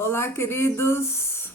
Olá, queridos.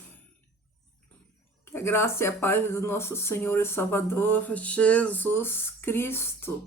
Que a graça e a paz do nosso Senhor e Salvador Jesus Cristo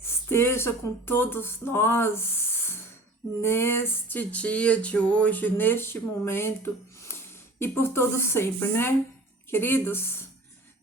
esteja com todos nós neste dia de hoje, neste momento e por todo sempre, né? Queridos,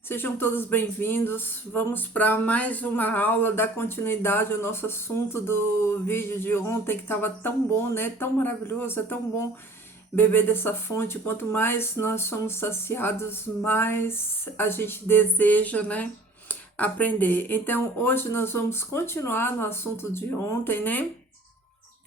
sejam todos bem-vindos. Vamos para mais uma aula, dar continuidade ao nosso assunto do vídeo de ontem, que estava tão bom, né? Tão maravilhoso, é tão bom beber dessa fonte. Quanto mais nós somos saciados, mais a gente deseja, né, aprender. Então, hoje nós vamos continuar no assunto de ontem, né?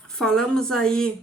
Falamos aí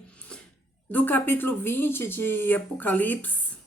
do capítulo 20 de Apocalipse,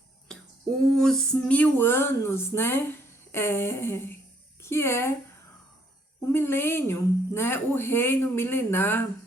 os 1000 anos, né? Que é o milênio, né? O reino milenar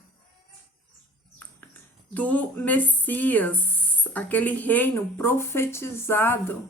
do Messias, aquele reino profetizado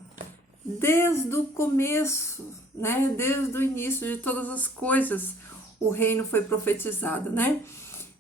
desde o começo, né? Desde o início de todas as coisas, o reino foi profetizado, né?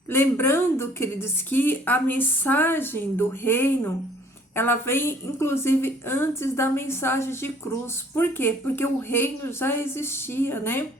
Lembrando, queridos, que a mensagem do reino, ela vem inclusive antes da mensagem de cruz. Por quê? Porque o reino já existia, né?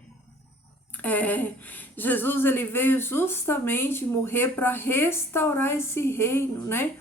Jesus, ele veio justamente morrer para restaurar esse reino, né?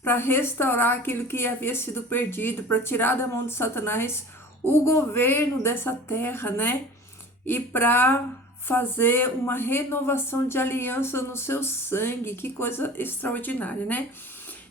Para restaurar aquilo que havia sido perdido, para tirar da mão de Satanás o governo dessa terra, né? E para fazer uma renovação de aliança no seu sangue. Que coisa extraordinária, né?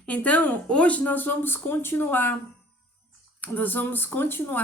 Então, hoje nós vamos continuar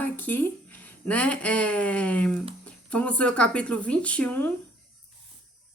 aqui, né? Vamos ler o capítulo 21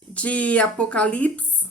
de Apocalipse,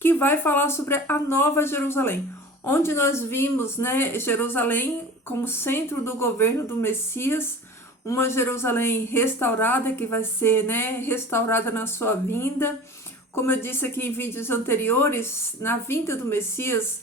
que vai falar sobre a Nova Jerusalém, onde nós vimos, né, Jerusalém como centro do governo do Messias, uma Jerusalém restaurada, que vai ser, né, restaurada na sua vinda. Como eu disse aqui em vídeos anteriores, na vinda do Messias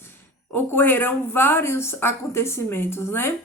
ocorrerão vários acontecimentos, né?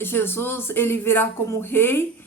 Jesus, ele virá como rei,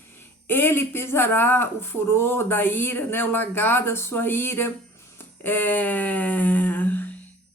ele pisará o furor da ira, né, o lagar da sua ira,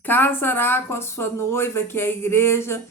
casará com a sua noiva, que é a igreja,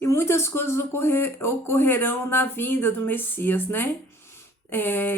e muitas coisas ocorrerão na vinda do Messias, né?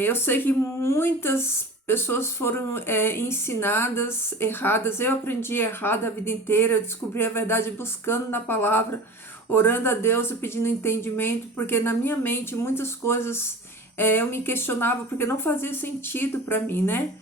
Eu sei que muitas pessoas foram ensinadas erradas. Eu aprendi errado a vida inteira, eu descobri a verdade buscando na palavra, orando a Deus e pedindo entendimento, porque na minha mente muitas coisas eu me questionava porque não fazia sentido para mim, né?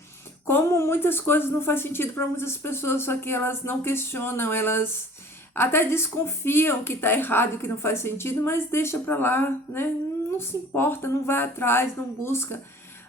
Como muitas coisas não faz sentido para muitas pessoas, só que elas não questionam, elas até desconfiam que está errado, que não faz sentido, mas deixa para lá, né? Não se importa, não vai atrás, não busca.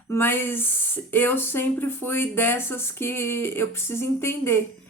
Mas eu sempre fui dessas que eu preciso entender.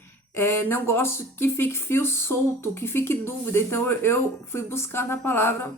Não gosto que fique fio solto, que fique dúvida. Então eu fui buscar na palavra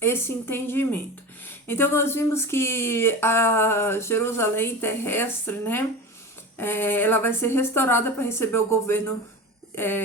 esse entendimento. Então nós vimos que a Jerusalém terrestre, né, ela vai ser restaurada para receber o governo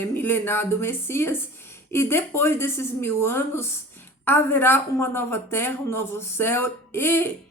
milenar do Messias, e depois desses 1000 anos haverá uma nova terra, um novo céu, e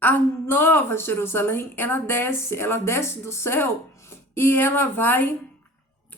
a nova Jerusalém, ela desce do céu, e ela vai,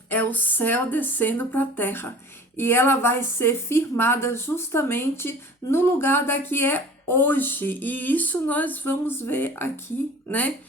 é o céu descendo para a terra, e ela vai ser firmada justamente no lugar da que é hoje, e isso nós vamos ver aqui, né,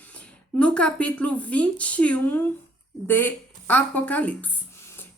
no capítulo 21 de Apocalipse.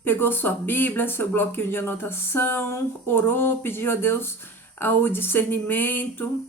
Pegou sua Bíblia, seu bloquinho de anotação, orou, pediu a Deus o discernimento,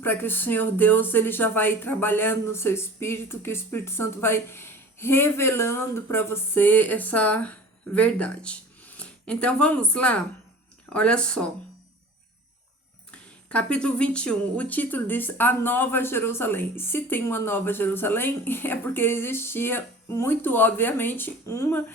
para que o Senhor Deus, ele já vai trabalhando no seu espírito, que o Espírito Santo vai revelando para você essa verdade. Então vamos lá, olha só. Capítulo 21, o título diz A Nova Jerusalém. Se tem uma Nova Jerusalém, é porque existia, muito obviamente, uma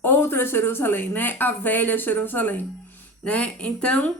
outra Jerusalém, né? A velha Jerusalém, né? Então,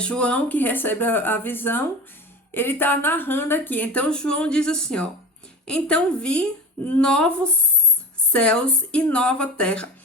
João, que recebe a visão, ele está narrando aqui. Então, João diz assim, ó. Então vi novos céus e nova terra.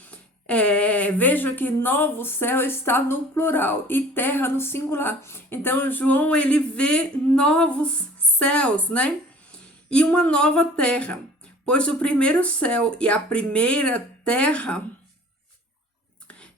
Vejo que novo céu está no plural e terra no singular. Então, João, ele vê novos céus, né? E uma nova terra, pois o primeiro céu e a primeira terra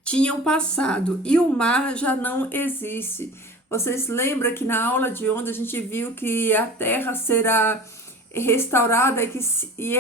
tinham passado e o mar já não existe. Vocês lembram que na aula de ontem a gente viu que a terra será restaurada e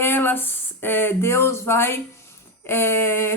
Deus vai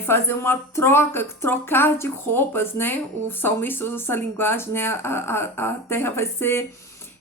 fazer uma trocar de roupas, né? O salmista usa essa linguagem, né? A terra vai ser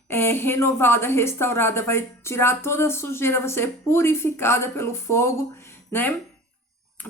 renovada, restaurada, vai tirar toda a sujeira, vai ser purificada pelo fogo, né?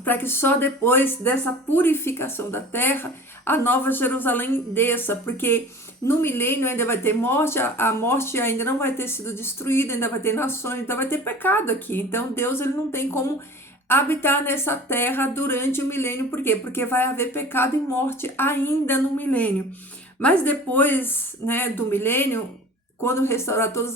Para que só depois dessa purificação da terra a nova Jerusalém desça, porque no milênio ainda vai ter morte, a morte ainda não vai ter sido destruída, ainda vai ter nações, ainda vai ter pecado aqui. Então Deus ele não tem como habitar nessa terra durante o milênio. Por quê? Porque vai haver pecado e morte ainda no milênio. Mas depois, né, do milênio, quando restaurar todas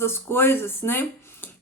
as coisas, né,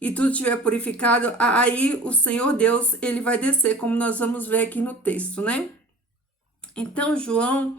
e tudo estiver purificado, aí o Senhor Deus, ele vai descer, como nós vamos ver aqui no texto, né? Então, João,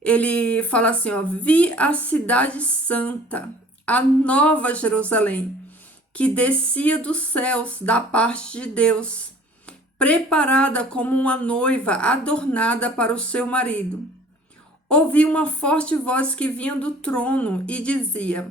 ele fala assim, ó, vi a cidade santa, a nova Jerusalém, que descia dos céus da parte de Deus, preparada como uma noiva adornada para o seu marido. Ouvi uma forte voz que vinha do trono e dizia,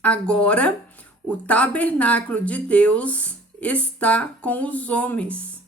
agora o tabernáculo de Deus está com os homens,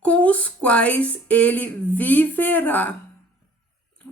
com os quais ele viverá.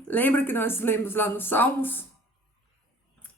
Lembra que nós lemos lá nos Salmos?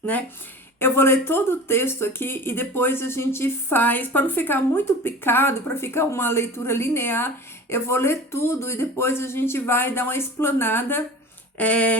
Né? Eu vou ler todo o texto aqui e depois a gente faz, para não ficar muito picado, para ficar uma leitura linear, eu vou ler tudo e depois a gente vai dar uma explanada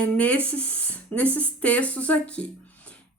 nesses textos aqui.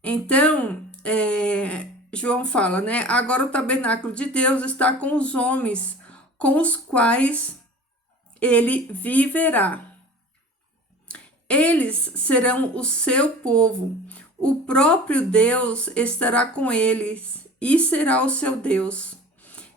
Então, João fala, né? Agora o tabernáculo de Deus está com os homens, com os quais ele viverá. Eles serão o seu povo. O próprio Deus estará com eles e será o seu Deus.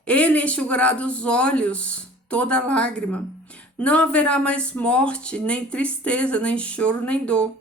Ele enxugará dos olhos toda lágrima. Não haverá mais morte, nem tristeza, nem choro, nem dor,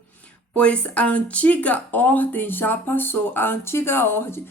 pois a antiga ordem já passou. A antiga ordem,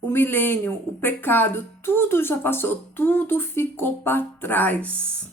o milênio, o pecado, tudo já passou, tudo ficou para trás.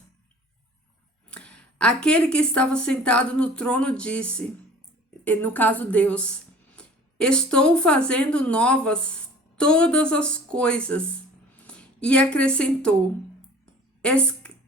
Aquele que estava sentado no trono disse, no caso Deus, estou fazendo novas todas as coisas. E acrescentou,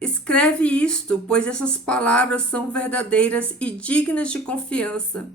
escreve isto, pois essas palavras são verdadeiras e dignas de confiança.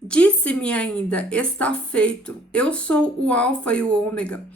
Disse-me ainda, está feito, eu sou o alfa e o ômega,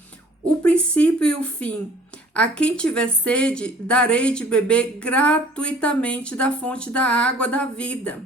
o princípio e o fim. A quem tiver sede, darei de beber gratuitamente da fonte da água da vida.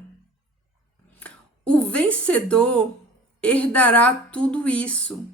O vencedor herdará tudo isso,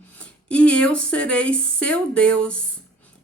e eu serei seu Deus,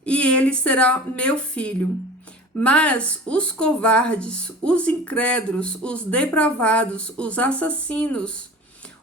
e ele será meu filho. Mas os covardes, os incrédulos, os depravados, os assassinos,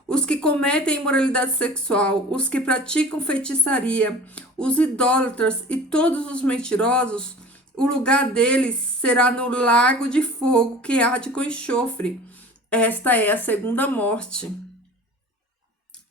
os que cometem imoralidade sexual, os que praticam feitiçaria, os idólatras e todos os mentirosos, o lugar deles será no lago de fogo que arde com enxofre. Esta é a segunda morte.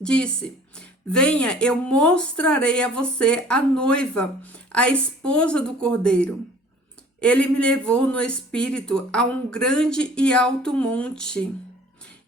Disse, venha, eu mostrarei a você a noiva, a esposa do Cordeiro. Ele me levou no espírito a um grande e alto monte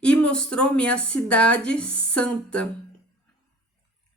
e mostrou-me a cidade santa,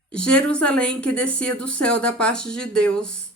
Jerusalém, que descia do céu da parte de Deus.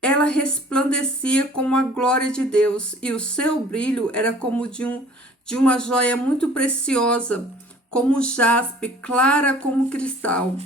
Ela resplandecia como a glória de Deus, e o seu brilho era como de uma joia muito preciosa, como jaspe, clara como cristal.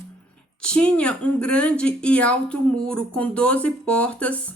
Tinha um grande e alto muro com 12 portas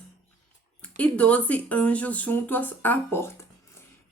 e 12 anjos junto à porta.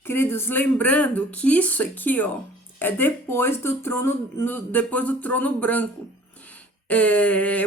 Queridos, lembrando que isso aqui, ó, é depois do trono branco.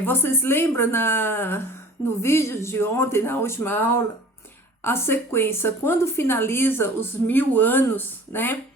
Vocês lembram no vídeo de ontem, na última aula, a sequência, quando finaliza os 1000 anos, né?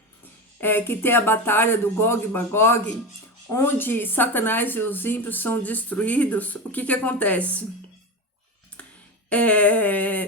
Que tem a batalha do Gog e Magog, onde Satanás e os ímpios são destruídos, o que acontece?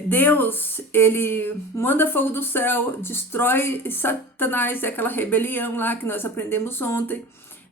Deus, ele manda fogo do céu, destrói Satanás, aquela rebelião lá que nós aprendemos ontem,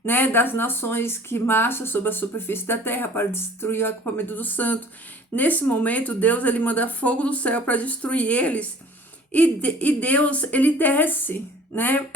né, das nações que marcham sobre a superfície da terra para destruir o acampamento do santo. Nesse momento, Deus ele manda fogo do céu para destruir eles. E Deus, ele desce, né,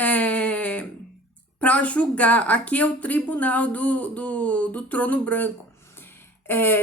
para julgar. Aqui é o tribunal do trono branco.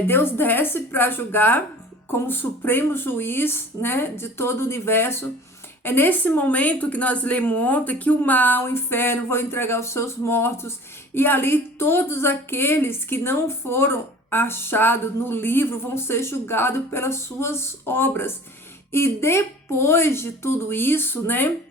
Deus desce para julgar como supremo juiz, né, de todo o universo. É nesse momento que nós lemos ontem que o mal, o inferno vão entregar os seus mortos, e ali todos aqueles que não foram achados no livro vão ser julgados pelas suas obras. E depois de tudo isso, né,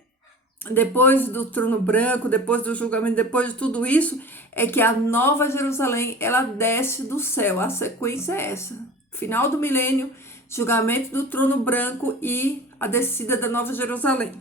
depois do trono branco, depois do julgamento, depois de tudo isso, é que a nova Jerusalém, ela desce do céu. A sequência é essa: final do milênio, julgamento do trono branco e a descida da nova Jerusalém.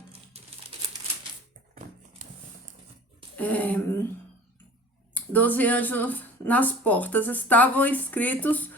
12 anjos nas portas estavam escritos.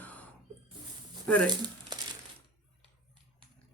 Peraí.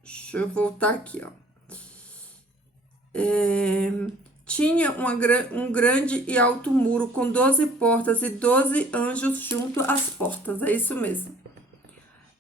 Deixa eu voltar aqui, ó. Tinha um grande e alto muro com 12 portas e 12 anjos junto às portas. É isso mesmo.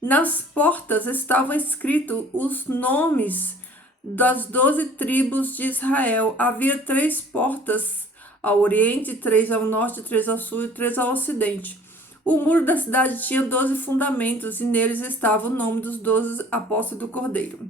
Nas portas estavam escritos os nomes das 12 tribos de Israel. Havia 3 portas ao oriente, 3 ao norte, 3 ao sul e 3 ao ocidente. O muro da cidade tinha 12 fundamentos e neles estava o nome dos 12 apóstolos do Cordeiro.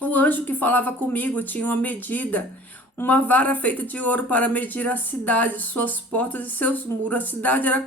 O anjo que falava comigo tinha uma medida, uma vara feita de ouro para medir a cidade, suas portas e seus muros. A cidade era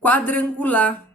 quadrangular,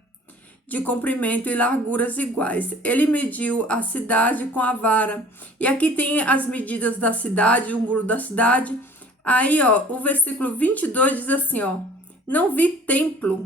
de comprimento e larguras iguais. Ele mediu a cidade com a vara. E aqui tem as medidas da cidade, o muro da cidade. Aí, ó, o versículo 22 diz assim, ó: não vi templo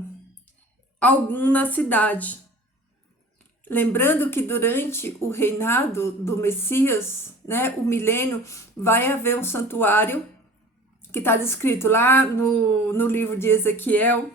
algum na cidade. Lembrando que durante o reinado do Messias, né, o milênio, vai haver um santuário que está descrito lá no livro de Ezequiel,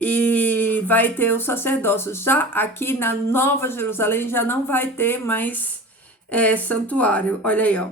e vai ter o sacerdócio. Já aqui na Nova Jerusalém já não vai ter mais santuário. Olha aí, ó.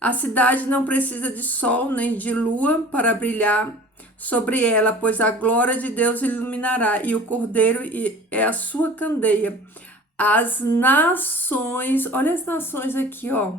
A cidade não precisa de sol nem de lua para brilhar sobre ela, pois a glória de Deus iluminará, e o Cordeiro é a sua candeia. As nações, olha as nações aqui, ó.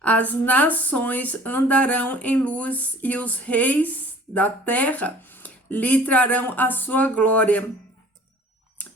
As nações andarão em luz e os reis da terra lhe trarão a sua glória.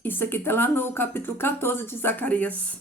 Isso aqui está lá no capítulo 14 de Zacarias.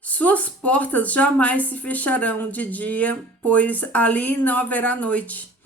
Suas portas jamais se fecharão de dia, pois ali não haverá noite.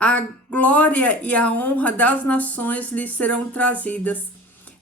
A glória e a honra das nações lhe serão trazidas.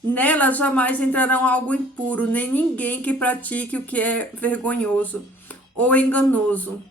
Nela jamais entrarão algo impuro, nem ninguém que pratique o que é vergonhoso ou enganoso,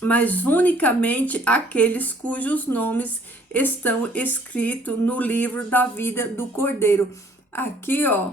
mas unicamente aqueles cujos nomes estão escritos no livro da vida do Cordeiro. Aqui, ó,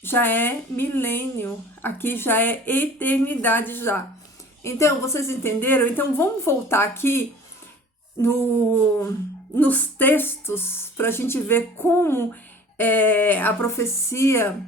já é milênio, aqui já é eternidade já. Então, vocês entenderam? Então, vamos voltar aqui nos textos para a gente ver como a profecia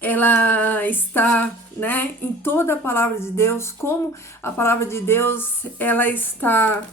ela está, né, em toda a palavra de Deus, como a palavra de Deus ela está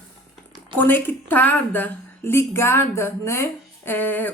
conectada, ligada, né,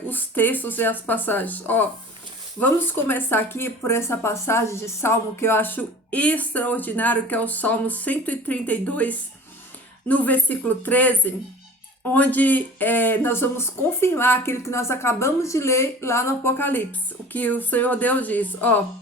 os textos e as passagens. Ó, vamos começar aqui por essa passagem de Salmo que eu acho extraordinário, que é o Salmo 132, no versículo 13, onde nós vamos confirmar aquilo que nós acabamos de ler lá no Apocalipse, o que o Senhor Deus diz, ó: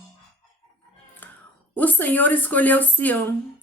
o Senhor escolheu Sião,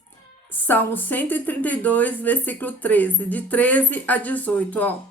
Salmo 132, versículo 13, de 13 a 18, ó: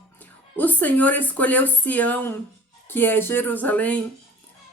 o Senhor escolheu Sião, que é Jerusalém,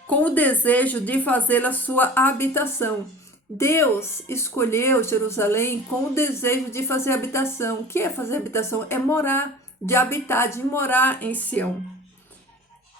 com o desejo de fazê-la sua habitação. Deus escolheu Jerusalém com o desejo de fazer habitação. O que é fazer habitação? É morar, de habitar, de morar em Sião.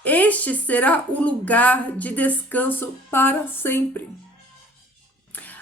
Este será o lugar de descanso para sempre.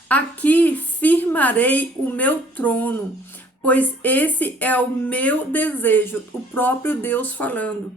Aqui firmarei o meu trono, pois esse é o meu desejo, o próprio Deus falando.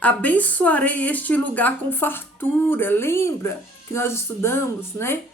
Abençoarei este lugar com fartura. Lembra que nós estudamos, né?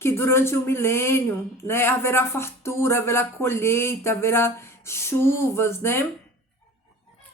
Que durante o milênio, né, haverá fartura, haverá colheita, haverá chuvas, né?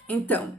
Então,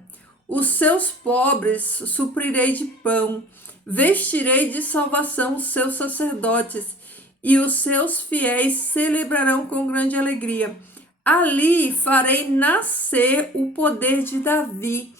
os seus pobres suprirei de pão, vestirei de salvação os seus sacerdotes, e os seus fiéis celebrarão com grande alegria. Ali farei nascer o poder de Davi.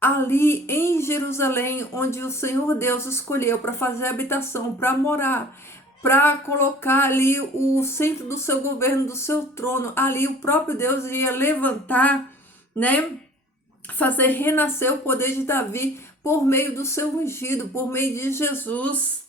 Ali em Jerusalém, onde o Senhor Deus escolheu para fazer habitação, para morar, para colocar ali o centro do seu governo, do seu trono, ali o próprio Deus ia levantar, né? Fazer renascer o poder de Davi por meio do seu ungido, por meio de Jesus.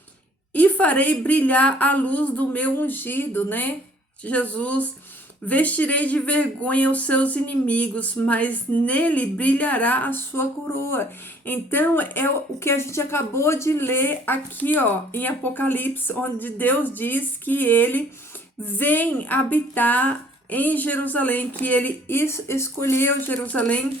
E farei brilhar a luz do meu ungido, né? Jesus. Vestirei de vergonha os seus inimigos, mas nele brilhará a sua coroa. Então, é o que a gente acabou de ler aqui, ó, em Apocalipse, onde Deus diz que ele vem habitar em Jerusalém, que ele escolheu Jerusalém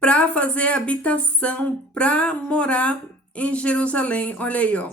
para fazer habitação, para morar em Jerusalém. Olha aí, ó,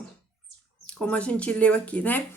como a gente leu aqui, né?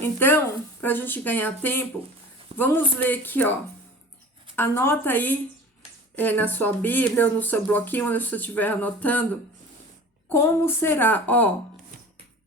Então, para a gente ganhar tempo, vamos ler aqui, ó. Anota aí na sua Bíblia ou no seu bloquinho, onde você estiver anotando, como será, ó.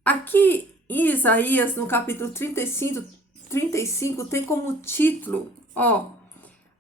Aqui em Isaías, no capítulo 35 tem como título, ó,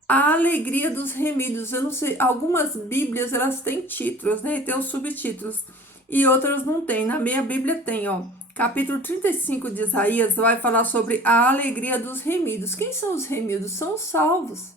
a alegria dos remidos. Eu não sei, algumas Bíblias, elas têm títulos, né? Tem os subtítulos, e outras não tem. Na minha Bíblia tem, ó. Capítulo 35 de Isaías vai falar sobre a alegria dos remidos. Quem são os remidos? São os salvos,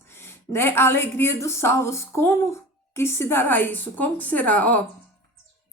né? A alegria dos salvos. Como que se dará isso? Como que será? Ó,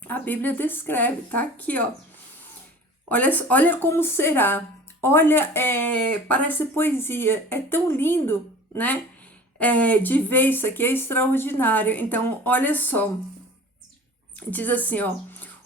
a Bíblia descreve, tá aqui, ó. Olha como será. Olha, parece poesia. É tão lindo, né? De ver isso aqui, é extraordinário. Então, olha só. Diz assim, ó.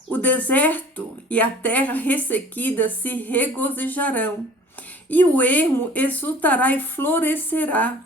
O deserto e a terra ressequida se regozijarão, e o ermo exultará e florescerá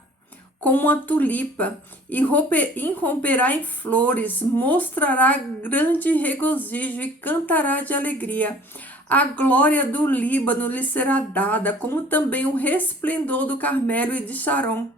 como uma tulipa, e romperá em flores, mostrará grande regozijo e cantará de alegria. A glória do Líbano lhe será dada, como também o resplendor do Carmelo e de Sharon.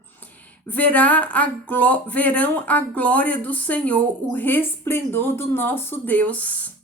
Verão a glória do Senhor, o resplendor do nosso Deus.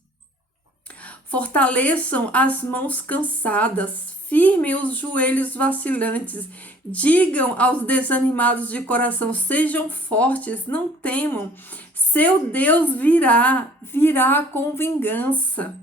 Fortaleçam as mãos cansadas, firmem os joelhos vacilantes, digam aos desanimados de coração, sejam fortes, não temam, seu Deus virá com vingança,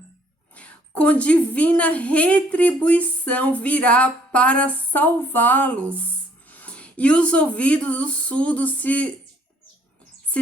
com divina retribuição virá para salvá-los, e os ouvidos dos surdos se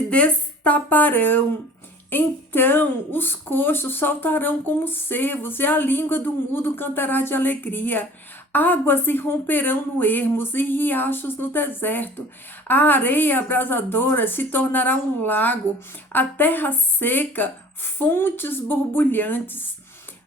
destaparão. Então os coxos saltarão como cervos, e a língua do mudo cantará de alegria. Águas irromperão no ermos e riachos no deserto. A areia abrasadora se tornará um lago, a terra seca, fontes borbulhantes.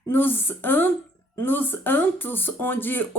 Nos antos onde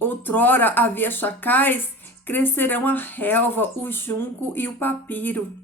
outrora havia chacais, crescerão a relva, o junco e o papiro.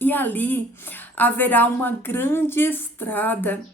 E ali haverá uma grande estrada,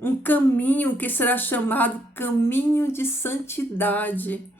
um caminho que será chamado caminho de santidade.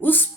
Os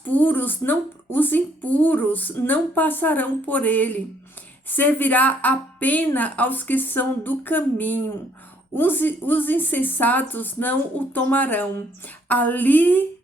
impuros não passarão por ele. Servirá a pena aos que são do caminho. Os insensatos não o tomarão. Ali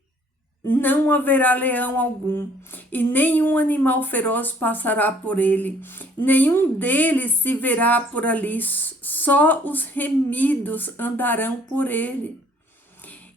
não haverá leão algum, e nenhum animal feroz passará por ele. Nenhum deles se verá por ali, só os remidos andarão por ele.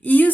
E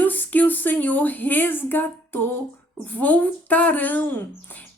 os que o Senhor resgatou voltarão,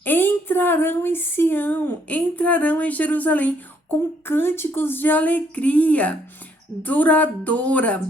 entrarão em Sião, entrarão em Jerusalém com cânticos de alegria duradoura.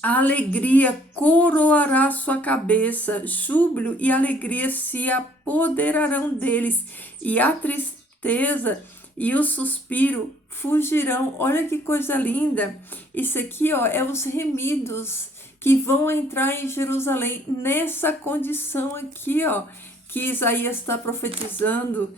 A alegria coroará sua cabeça, júbilo e alegria se apoderarão deles, e a tristeza e o suspiro fugirão. Olha que coisa linda! Isso aqui, ó, é os remidos que vão entrar em Jerusalém nessa condição aqui, ó, que Isaías está profetizando.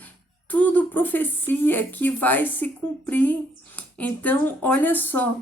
Tudo profecia que vai se cumprir. Então, olha só,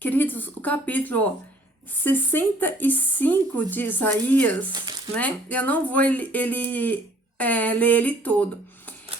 queridos, o capítulo 65 de Isaías, né? Eu não vou ler ele todo.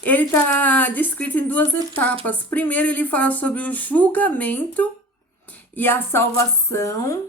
Ele está descrito em duas etapas. Primeiro, ele fala sobre o julgamento e a salvação.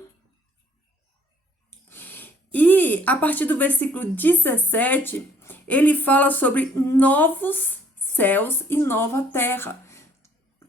a partir do versículo 17, ele fala sobre novos céus e nova terra.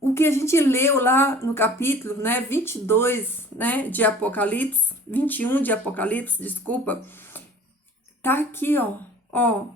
O que a gente leu lá no capítulo, 22, de Apocalipse, 21 de Apocalipse, desculpa, tá aqui, ó,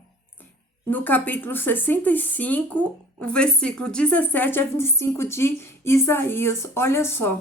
no capítulo 65, o versículo 17 a 25 de Isaías. Olha só.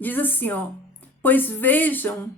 Diz assim, pois vejam,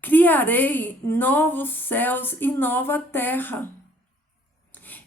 criarei novos céus e nova terra,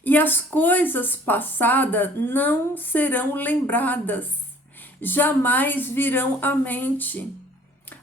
e as coisas passadas não serão lembradas, jamais virão à mente.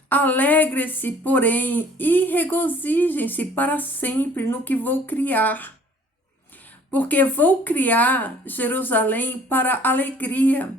Alegre-se, porém, e regozijem-se para sempre no que vou criar. Porque vou criar Jerusalém para alegria,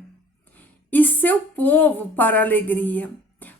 e seu povo para alegria.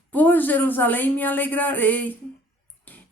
Por Jerusalém me alegrarei,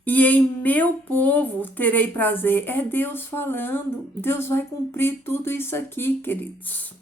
e em meu povo terei prazer. É Deus falando. Deus vai cumprir tudo isso aqui, queridos.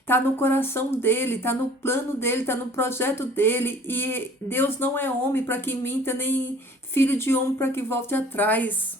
Está no coração dele, está no plano dele, está no projeto dele. E Deus não é homem para que minta, nem filho de homem para que volte atrás.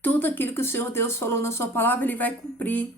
Tudo aquilo que o Senhor Deus falou na sua palavra, ele vai cumprir.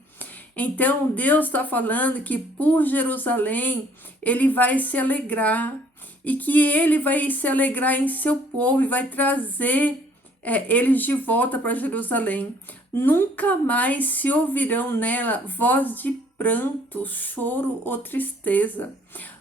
Então, Deus está falando que por Jerusalém, ele vai se alegrar. E que ele vai se alegrar em seu povo e vai trazer eles de volta para Jerusalém. Nunca mais se ouvirão nela voz de pranto, choro ou tristeza.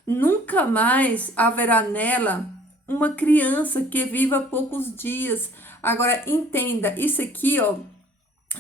Nunca mais haverá nela uma criança que viva poucos dias. Agora, entenda, isso aqui,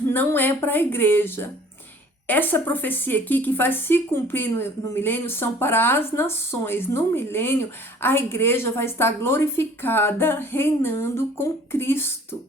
não é para a igreja. Essa profecia aqui que vai se cumprir no milênio são para as nações. No milênio, a igreja vai estar glorificada, reinando com Cristo.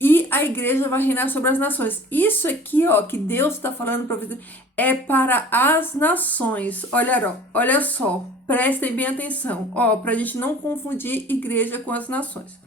E a igreja vai reinar sobre as nações. Isso aqui, que Deus está falando para você, é para as nações. Olha só, prestem bem atenção, para a gente não confundir igreja com as nações.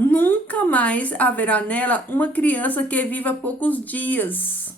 Nunca mais haverá nela uma criança que viva poucos dias,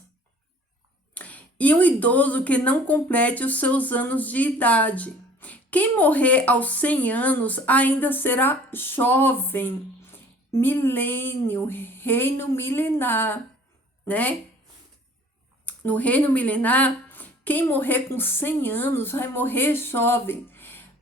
e um idoso que não complete os seus anos de idade. Quem morrer aos 100 anos ainda será jovem. Milênio, reino milenar, No reino milenar, quem morrer com 100 anos vai morrer jovem.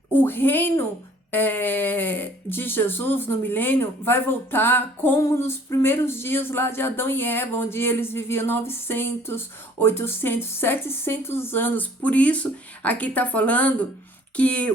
O reino de Jesus no milênio vai voltar como nos primeiros dias lá de Adão e Eva, onde eles viviam 900, 800, 700 anos. Por isso, aqui está falando que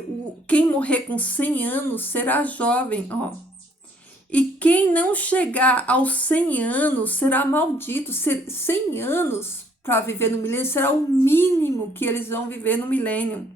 quem morrer com 100 anos será jovem, E quem não chegar aos 100 anos será maldito. 100 anos para viver no milênio será o mínimo que eles vão viver no milênio.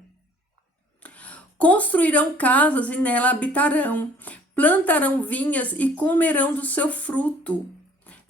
Construirão casas e nela habitarão, plantarão vinhas e comerão do seu fruto.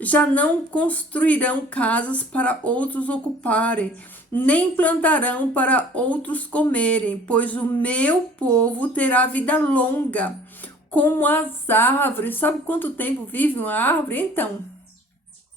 Já não construirão casas para outros ocuparem, nem plantarão para outros comerem, pois o meu povo terá vida longa, como as árvores. Sabe quanto tempo vive uma árvore? Então,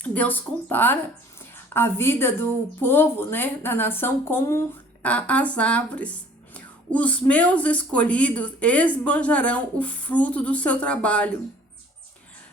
Deus compara a vida do povo, da nação, como as árvores. Os meus escolhidos esbanjarão o fruto do seu trabalho.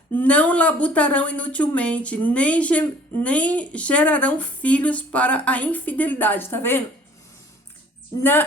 Não labutarão inutilmente, nem gerarão filhos para a infidelidade. Tá vendo?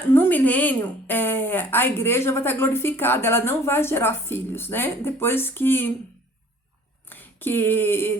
No milênio, a igreja vai estar glorificada. Ela não vai gerar filhos, Depois que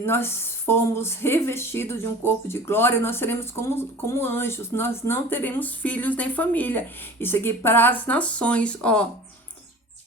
nós fomos revestidos de um corpo de glória, nós seremos como anjos, nós não teremos filhos nem família. Isso aqui para as nações,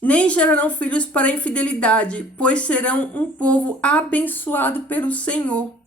Nem gerarão filhos para a infidelidade, pois serão um povo abençoado pelo Senhor.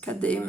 Cadê?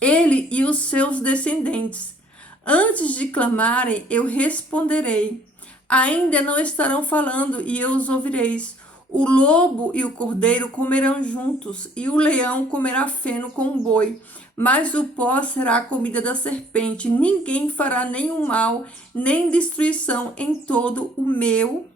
Ele e os seus descendentes. Antes de clamarem, eu responderei. Ainda não estarão falando, e eu os ouvireis. O lobo e o cordeiro comerão juntos, e o leão comerá feno com o boi, mas o pó será a comida da serpente. Ninguém fará nenhum mal, nem destruição em todo o meu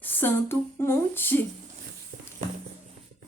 santo monte.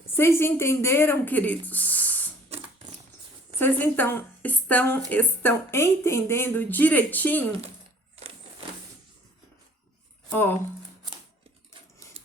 Vocês entenderam, queridos? Vocês então estão entendendo direitinho?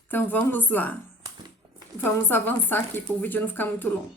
Então, vamos lá. Vamos avançar aqui para o vídeo não ficar muito longo.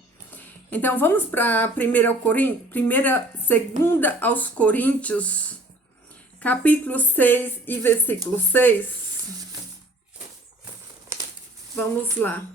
Então, vamos para 2ª aos Coríntios, capítulo 6 e versículo 6. Vamos lá.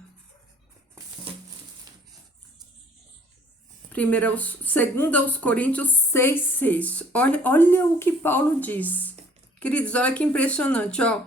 2ª aos Coríntios 6, 6. Olha o que Paulo diz. Queridos, olha que impressionante, ó.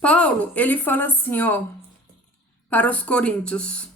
Paulo, ele fala assim, ó, para os coríntios: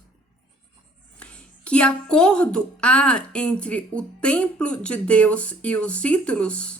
que acordo há entre o templo de Deus e os ídolos?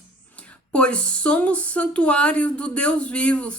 Pois somos santuário do Deus vivo.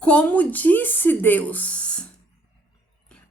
Como disse Deus: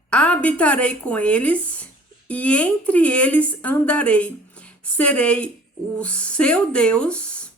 habitarei com eles e entre eles andarei. Serei o seu Deus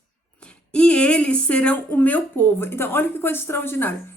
e eles serão o meu povo. Então, olha que coisa extraordinária.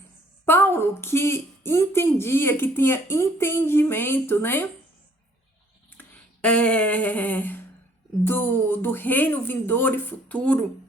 Paulo, que entendia, que tinha entendimento, né? Do reino vindouro e futuro,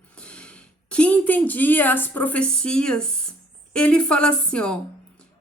que entendia as profecias, ele fala assim, ó: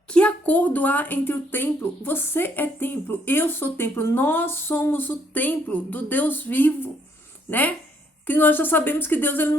que acordo há entre o templo? Você é templo, eu sou templo, nós somos o templo do Deus vivo, né? Que nós já sabemos que Deus, ele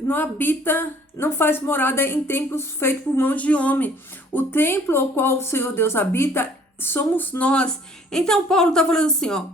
não habita, não faz morada em templos feitos por mãos de homem. O templo ao qual o Senhor Deus habita somos nós. Então Paulo está falando assim, ó: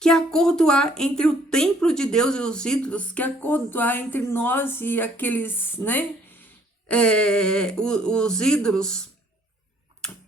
que acordo há entre o templo de Deus e os ídolos? Que acordo há entre nós e aqueles, né? Os ídolos?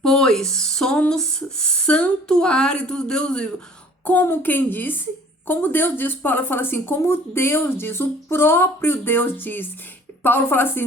Pois somos santuário do Deus vivo. Como quem disse? Como Deus diz. Paulo fala assim, como Deus diz, o próprio Deus diz. Paulo fala assim,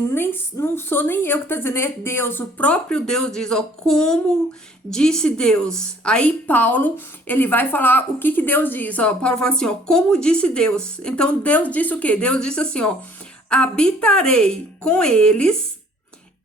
não sou nem eu que está dizendo, é Deus, o próprio Deus diz, ó, como disse Deus. Aí Paulo, ele vai falar o que Deus diz, ó. Paulo fala assim, ó, como disse Deus. Então Deus disse o quê? Deus disse assim, ó: habitarei com eles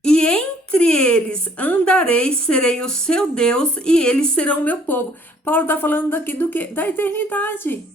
e entre eles andarei, serei o seu Deus e eles serão o meu povo. Paulo está falando daqui do quê? Da eternidade.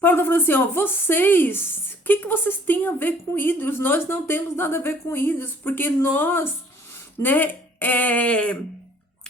Paulo está falando assim, ó, vocês, o que vocês têm a ver com ídolos? Nós não temos nada a ver com ídolos, porque nós, né,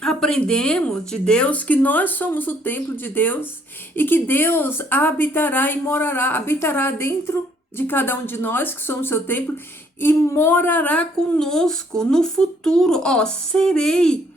aprendemos de Deus que nós somos o templo de Deus e que Deus habitará e habitará dentro de cada um de nós, que somos seu templo, e morará conosco no futuro. Ó, serei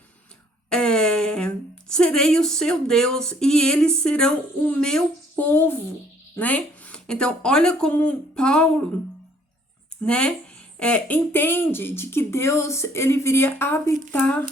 o seu Deus e eles serão o meu povo, né? Então, olha como Paulo, né, entende de que Deus, ele viria habitar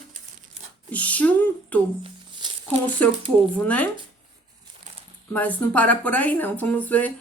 junto com o seu povo, né? Mas não para por aí, não. Vamos ver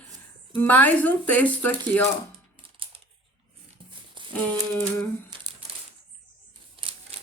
mais um texto aqui, ó. Em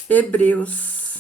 Hebreus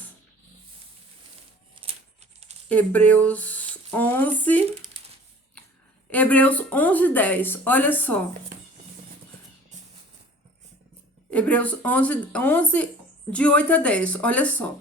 11, 10, olha só. Hebreus 11, de 8 a 10, olha só.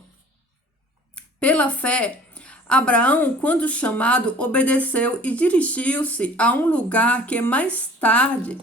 Pela fé, Abraão, quando chamado, obedeceu e dirigiu-se a um lugar que mais tarde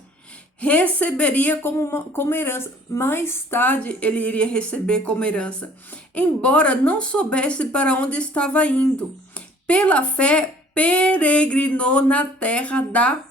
receberia como herança. Mais tarde ele iria receber como herança, embora não soubesse para onde estava indo. Pela fé, peregrinou na terra da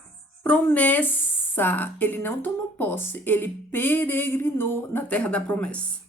promessa. Ele não tomou posse, ele peregrinou na terra da promessa.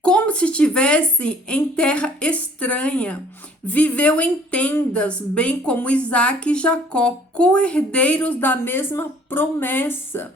Como se estivesse em terra estranha, viveu em tendas, bem como Isaque e Jacó, co-herdeiros da mesma promessa.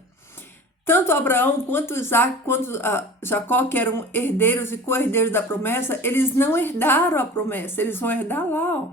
Tanto Abraão quanto Isaque, quanto Jacó, que eram herdeiros e co-herdeiros da promessa, eles não herdaram a promessa, eles vão herdar lá, ó,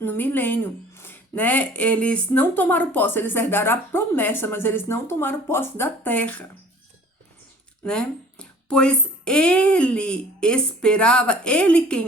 no milênio, né? Eles não tomaram posse, eles herdaram a promessa, mas eles não tomaram posse da terra, né? Pois ele esperava,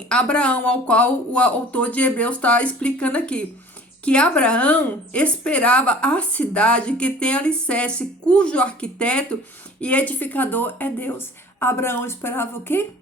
Abraão, ao qual o autor de Hebreus está explicando aqui, que Abraão esperava a cidade que tem alicerce, cujo arquiteto e edificador é Deus. Abraão esperava o quê?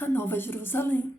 A Nova Jerusalém.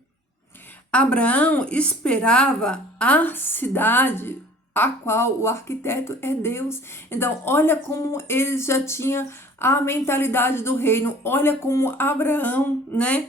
Abraão esperava a cidade a qual o arquiteto é Deus. Então, olha como ele já tinha a mentalidade do reino. Olha como Abraão, né,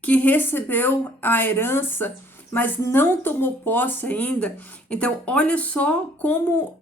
que recebeu a herança, mas não tomou posse ainda. Então, olha só como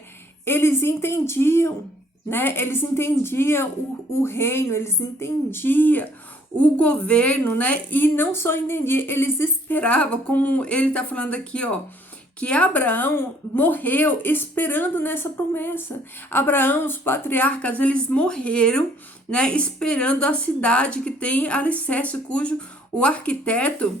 eles entendiam, né? Eles entendiam o reino, eles entendiam o governo, né? E não só entendiam, eles esperavam, como ele está falando aqui, ó, que Abraão morreu esperando nessa promessa. Abraão, os patriarcas, eles morreram, né, esperando a cidade que tem alicerce, cujo o arquiteto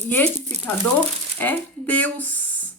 e edificador é Deus.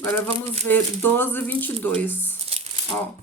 Agora vamos ver 12:22. Ó.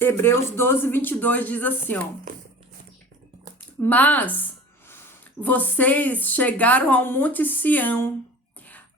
Hebreus 12:22 diz assim, ó: mas vocês chegaram ao Monte Sião,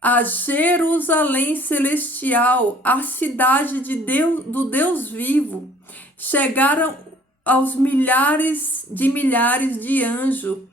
a Jerusalém celestial, a cidade de Deus, do Deus vivo. Chegaram aos milhares de anjos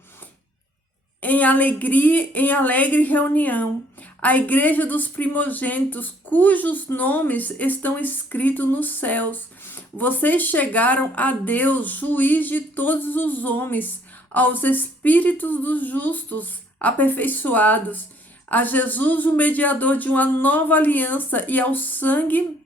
em alegria, em alegre reunião. A igreja dos primogênitos, cujos nomes estão escritos nos céus. Vocês chegaram a Deus, juiz de todos os homens, aos espíritos dos justos, aperfeiçoados, a Jesus, o mediador de uma nova aliança, e ao sangue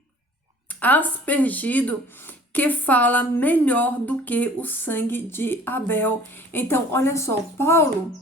aspergido, que fala melhor do que o sangue de Abel. Então, olha só, Paulo,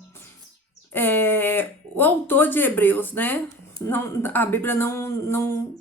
o autor de Hebreus, né? Não, a Bíblia não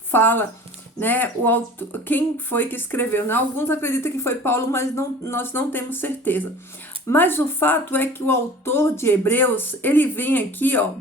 fala, né? O autor, quem foi que escreveu, né? Alguns acreditam que foi Paulo, mas nós não temos certeza. Mas o fato é que o autor de Hebreus, ele vem aqui, ó,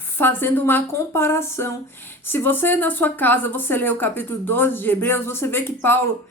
fazendo uma comparação. Se você na sua casa, você lê o capítulo 12 de Hebreus, você vê que Paulo,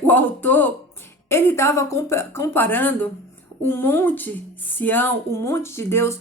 o autor, ele estava comparando o Monte Sião, o Monte de Deus,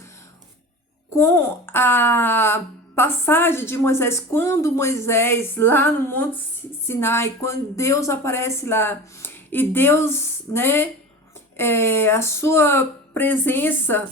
com a passagem de Moisés, quando Moisés, lá no Monte Sinai, quando Deus aparece lá, e Deus, né, a sua presença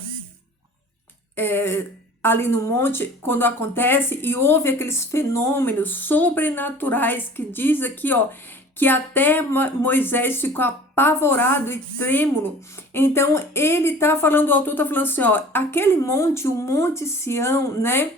ali no monte, quando acontece, e houve aqueles fenômenos sobrenaturais, que diz aqui, ó, que até Moisés ficou apavorado e trêmulo. Então, ele tá falando, o autor tá falando assim, ó, aquele monte, o Monte Sião, né?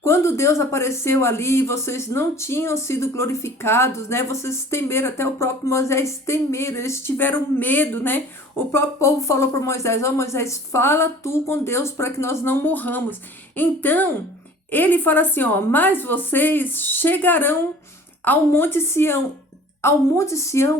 Quando Deus apareceu ali, vocês não tinham sido glorificados, né? Vocês temeram, até o próprio Moisés temeram, eles tiveram medo, né? O próprio povo falou para Moisés, ó, Moisés, fala tu com Deus para que nós não morramos. Então, ele fala assim, ó, mas vocês chegarão ao Monte Sião,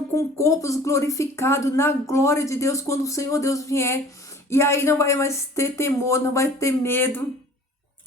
com corpos glorificados na glória de Deus, quando o Senhor Deus vier. E aí não vai mais ter temor, não vai ter medo.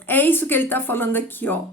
É isso que ele está falando aqui, ó.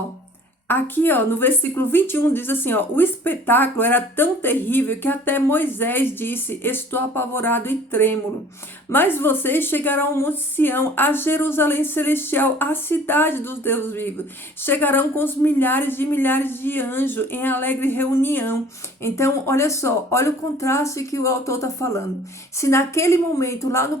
Aqui, ó, no versículo 21 diz assim, ó: o espetáculo era tão terrível que até Moisés disse: estou apavorado e trêmulo. Mas vocês chegarão ao Monte Sião, a Jerusalém celestial, a cidade dos Deus vivos. Chegarão com os milhares de anjos em alegre reunião. Então, olha só, olha o contraste que o autor está falando. Se naquele momento, lá no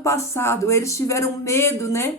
passado, eles tiveram medo, né,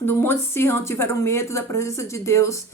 do Monte Sião, tiveram medo da presença de Deus,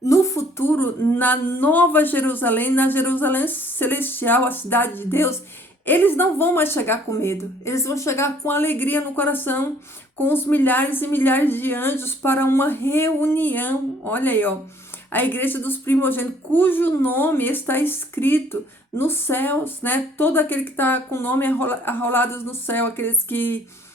no futuro, na Nova Jerusalém, na Jerusalém celestial, a cidade de Deus, eles não vão mais chegar com medo. Eles vão chegar com alegria no coração, com os milhares e milhares de anjos para uma reunião. Olha aí, ó. A igreja dos primogênitos, cujo nome está escrito nos céus, né? Todo aquele que está com o nome arrolados no céu, aqueles que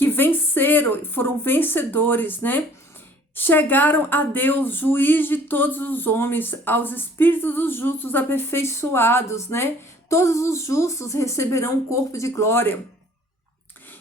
venceram, foram vencedores, né? Chegaram a Deus, juiz de todos os homens, aos espíritos dos justos aperfeiçoados, né? Todos os justos receberão um corpo de glória.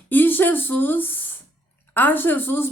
E Jesus,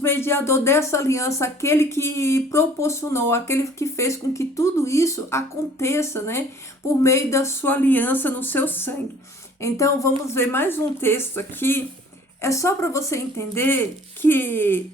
mediador dessa aliança, aquele que proporcionou, aquele que fez com que tudo isso aconteça, né? Por meio da sua aliança no seu sangue. Então, vamos ver mais um texto aqui. É só para você entender que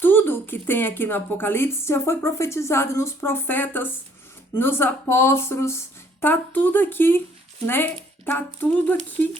tudo que tem aqui no Apocalipse já foi profetizado nos profetas, nos apóstolos. Tá tudo aqui, né? Tá tudo aqui.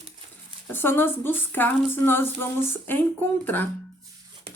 É só nós buscarmos e nós vamos encontrar.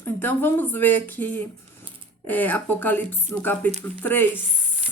Então, vamos ver aqui Apocalipse no capítulo 3.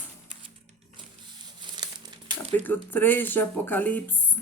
Capítulo 3 de Apocalipse.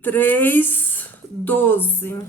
3:12.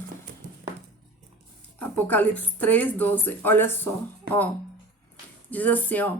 Apocalipse 3:12. Olha só, ó. Diz assim, ó.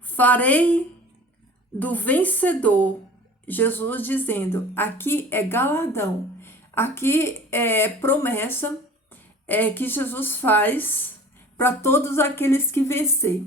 Farei do vencedor, Jesus dizendo, aqui é galardão, aqui é promessa que Jesus faz para todos aqueles que vencer.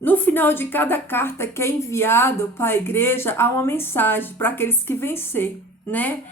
No final de cada carta que é enviado para a igreja, há uma mensagem para aqueles que vencer, né?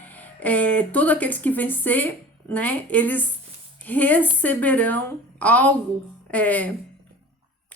Todos aqueles que vencer, né? Eles receberão algo.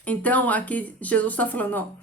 Então, aqui Jesus está falando, ó.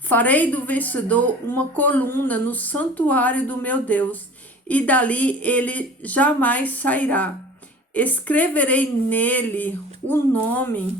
Farei do vencedor uma coluna no santuário do meu Deus, e dali ele jamais sairá. Escreverei nele o nome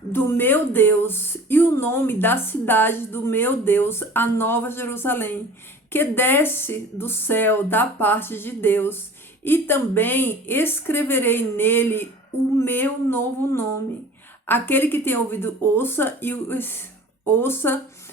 do meu Deus e o nome da cidade do meu Deus, a Nova Jerusalém, que desce do céu da parte de Deus. E também escreverei nele o meu novo nome. Aquele que tem ouvido, ouça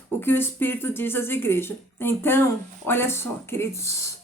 o que o Espírito diz às igrejas. Então, olha só, queridos.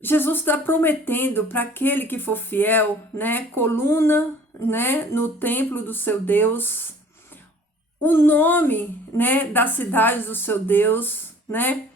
Jesus está prometendo para aquele que for fiel, né, coluna, né, no templo do seu Deus, o nome, né, da cidade do seu Deus, né,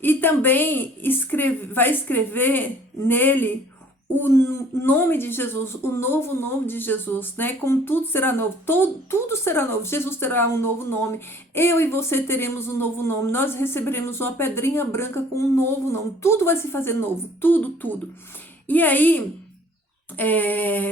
e também vai escrever nele o nome de Jesus, o novo nome de Jesus, né? Como tudo será novo, tudo será novo. Jesus terá um novo nome. Eu e você teremos um novo nome. Nós receberemos uma pedrinha branca com um novo nome. Tudo vai se fazer novo, tudo. E aí,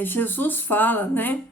Jesus fala, né?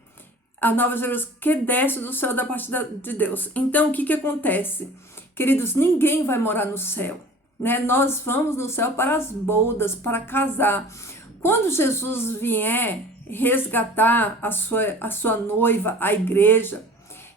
A Nova Jerusalém que desce do céu da parte de Deus. Então, o que acontece? Queridos, ninguém vai morar no céu, né? Nós vamos no céu para as bodas, para casar. Quando Jesus vier resgatar a sua noiva, a igreja,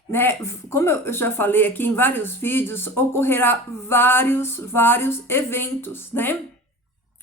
né? Como eu já falei aqui em vários vídeos, ocorrerá vários eventos, né?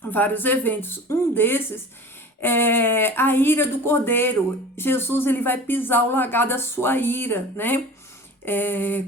Vários eventos. Um desses é a ira do Cordeiro. Jesus, ele vai pisar o lagar da sua ira, né?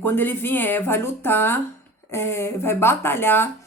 Quando ele vier, vai lutar, vai batalhar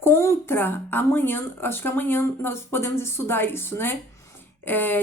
contra amanhã. Acho que amanhã nós podemos estudar isso, né?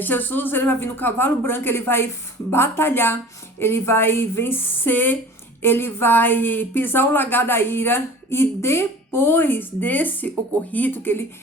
Jesus, ele vai vir no cavalo branco, ele vai batalhar, ele vai vencer, ele vai pisar o lagar da ira, e depois desse ocorrido, que ele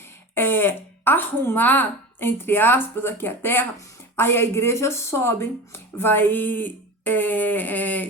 arrumar, entre aspas, aqui a terra, aí a igreja sobe,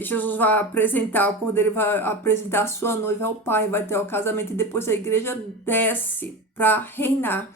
Jesus vai apresentar o cordeiro, vai apresentar a sua noiva ao pai, vai ter o casamento, e depois a igreja desce para reinar.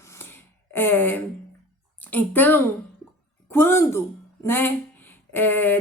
Então, quando, né,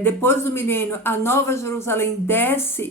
depois do milênio, a Nova Jerusalém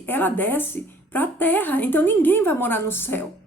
ela desce para a terra, então ninguém vai morar no céu.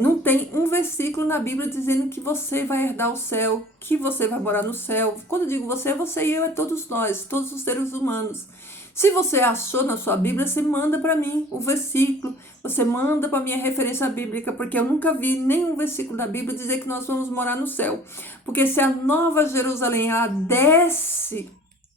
Não tem um versículo na Bíblia dizendo que você vai herdar o céu, que você vai morar no céu. Quando eu digo você e eu, é todos nós, todos os seres humanos. Se você achou na sua Bíblia, você manda para mim o versículo, você manda para minha referência bíblica, porque eu nunca vi nenhum versículo da Bíblia dizer que nós vamos morar no céu. Porque se a Nova Jerusalém, ela desce,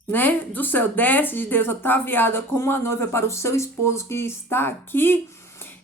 né, do céu, desce de Deus, ataviada como uma noiva para o seu esposo que está aqui,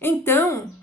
então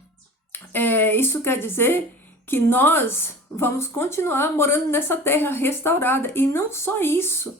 isso quer dizer que nós vamos continuar morando nessa terra restaurada. E não só isso,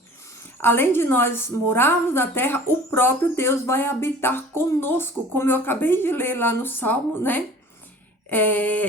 além de nós morarmos na terra, o próprio Deus vai habitar conosco, como eu acabei de ler lá no Salmo, né?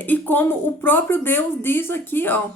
E como o próprio Deus diz aqui, ó,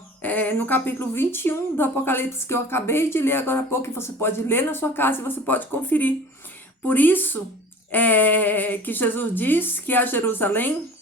no capítulo 21 do Apocalipse, que eu acabei de ler agora há pouco, que você pode ler na sua casa e você pode conferir. Por isso, que Jesus diz que a Jerusalém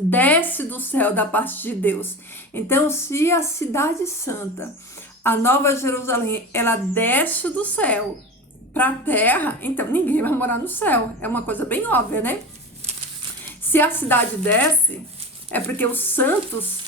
desce do céu da parte de Deus. Então, se a cidade santa, a Nova Jerusalém, ela desce do céu para a terra, então ninguém vai morar no céu. É uma coisa bem óbvia, né? Se a cidade desce, é porque os santos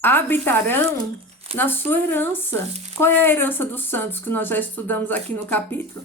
habitarão na sua herança. Qual é a herança dos santos que nós já estudamos aqui no capítulo?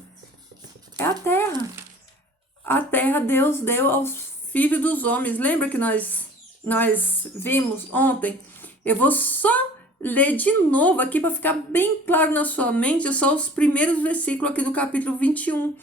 É a terra. A terra Deus deu aos filhos dos homens. Lembra que nós vimos ontem? Eu vou só ler de novo aqui para ficar bem claro na sua mente, só os primeiros versículos aqui do capítulo 21,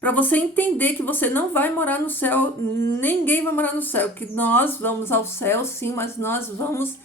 para você entender que você não vai morar no céu, ninguém vai morar no céu, que nós vamos ao céu sim, mas nós vamos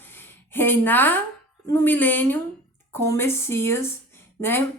reinar no milênio com o Messias, né?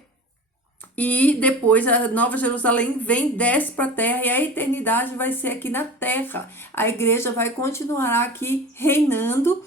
E depois a Nova Jerusalém vem, desce para a terra, e a eternidade vai ser aqui na terra. A igreja vai continuar aqui reinando,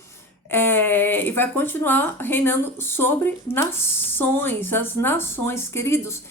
e vai continuar reinando sobre nações, as nações, queridos.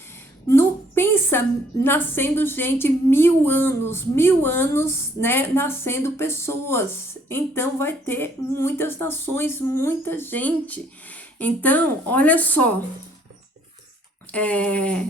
Pensa nascendo gente, 1000 anos, né? Nascendo pessoas. Então vai ter muitas nações, muita gente. Então, olha só.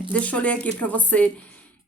Deixa eu ler aqui para você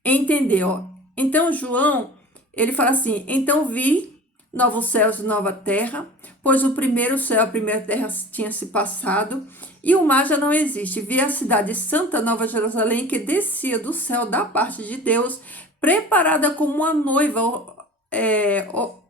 entender, ó. Então, João, ele fala assim: então vi novos céus e nova terra, pois o primeiro céu, a primeira terra tinha se passado, e o mar já não existe. Vi a cidade santa, Nova Jerusalém, que descia do céu da parte de Deus, preparada como uma noiva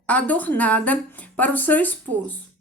adornada para o seu esposo.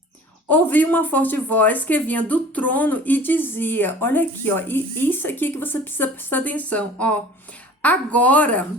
Ouvi uma forte voz que vinha do trono e dizia, olha aqui, ó, e isso aqui que você precisa prestar atenção, ó. Agora,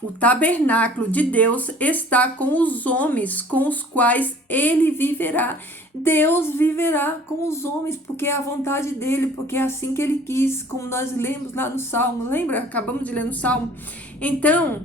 o tabernáculo de Deus está com os homens, com os quais ele viverá. Deus viverá com os homens, porque é a vontade dele, porque é assim que ele quis, como nós lemos lá no Salmo. Lembra? Acabamos de ler no Salmo. Então,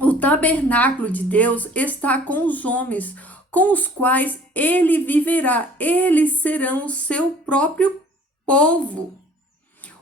o tabernáculo de Deus está com os homens, com os quais ele viverá. Eles serão o seu próprio povo.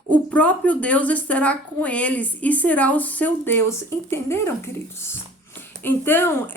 O próprio Deus estará com eles e será o seu Deus. Entenderam, queridos? Então,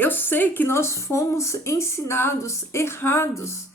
eu sei que nós fomos ensinados errados.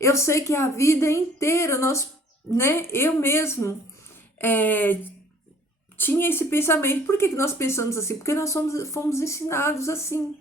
Eu sei que a vida inteira eu mesmo tinha esse pensamento. Por que nós pensamos assim? Porque nós fomos ensinados assim.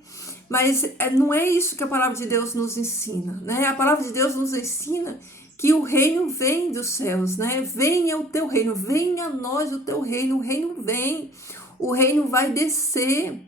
Mas não é isso que a palavra de Deus nos ensina, né? A palavra de Deus nos ensina que o reino vem dos céus, né? Venha o teu reino, venha a nós o teu reino, o reino vem, o reino vai descer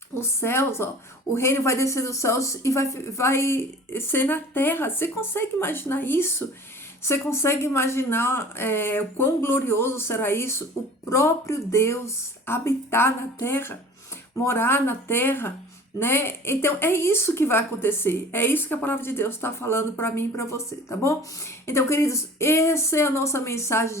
os céus, ó. O reino vai descer dos céus e vai ser na terra. Você consegue imaginar isso? Você consegue imaginar o quão glorioso será isso? O próprio Deus habitar na terra, morar na terra, né? Então é isso que vai acontecer, é isso que a palavra de Deus está falando para mim e para você, tá bom? Então, queridos, essa é a nossa mensagem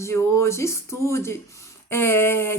de hoje. Estude,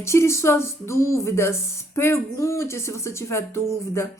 tire suas dúvidas, pergunte se você tiver dúvida,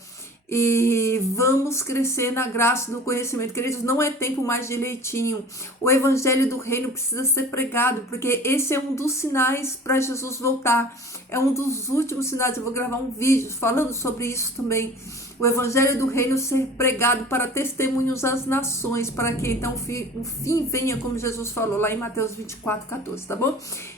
e vamos crescer na graça e no conhecimento. Queridos, não é tempo mais de leitinho. O evangelho do reino precisa ser pregado, porque esse é um dos sinais para Jesus voltar. É um dos últimos sinais. Eu vou gravar um vídeo falando sobre isso também. O evangelho do reino ser pregado para testemunhos às nações, para que então o fim venha, como Jesus falou lá em Mateus 24:14, tá bom?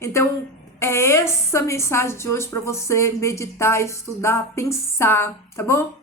Então, é essa mensagem de hoje para você meditar, estudar, pensar, tá bom?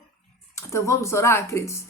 Então vamos orar, queridos?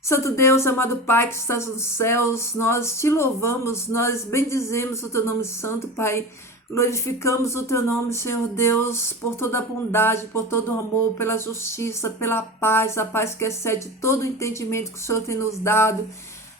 Santo Deus, amado Pai que estás nos céus, nós te louvamos, nós bendizemos o teu nome santo, Pai. Glorificamos o teu nome, Senhor Deus, por toda a bondade, por todo o amor, pela justiça, pela paz, a paz que excede todo o entendimento que o Senhor tem nos dado.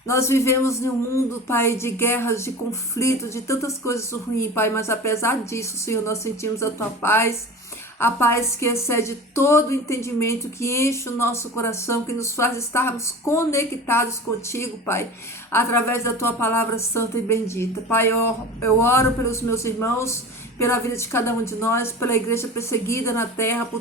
Nós vivemos em um mundo, Pai, de guerras, de conflitos, de tantas coisas ruins, Pai, mas apesar disso, Senhor, nós sentimos a tua paz. A paz que excede todo o entendimento, que enche o nosso coração, que nos faz estarmos conectados contigo, Pai, através da tua palavra santa e bendita. Pai, eu oro pelos meus irmãos, pela vida de cada um de nós, pela igreja perseguida na terra, por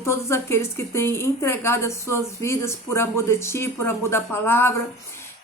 todos aqueles que têm entregado as suas vidas por amor de ti, por amor da palavra.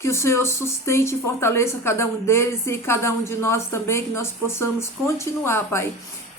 Que o Senhor sustente e fortaleça cada um deles e cada um de nós também, que nós possamos continuar, Pai,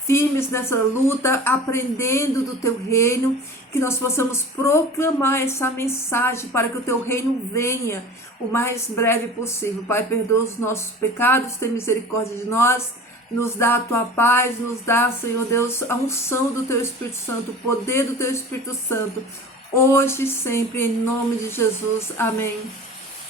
firmes nessa luta, aprendendo do teu reino, que nós possamos proclamar essa mensagem para que o teu reino venha o mais breve possível. Pai, perdoa os nossos pecados, tem misericórdia de nós, nos dá a tua paz, nos dá, Senhor Deus, a unção do teu Espírito Santo, o poder do teu Espírito Santo, hoje e sempre, em nome de Jesus. Amém.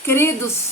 Queridos,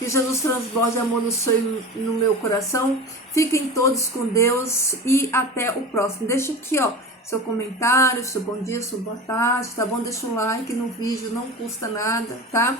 que Jesus transborde amor no seu e no meu coração. Fiquem todos com Deus e até o próximo. Deixa aqui, seu comentário, seu bom dia, sua boa tarde, tá bom? Deixa um like no vídeo, não custa nada, tá?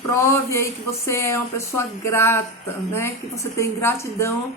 Prove aí que você é uma pessoa grata, né? Que você tem gratidão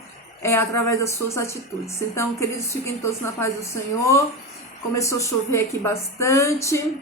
através das suas atitudes. Então, queridos, fiquem todos na paz do Senhor. Começou a chover aqui bastante.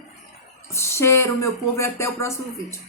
Cheiro, meu povo, e até o próximo vídeo.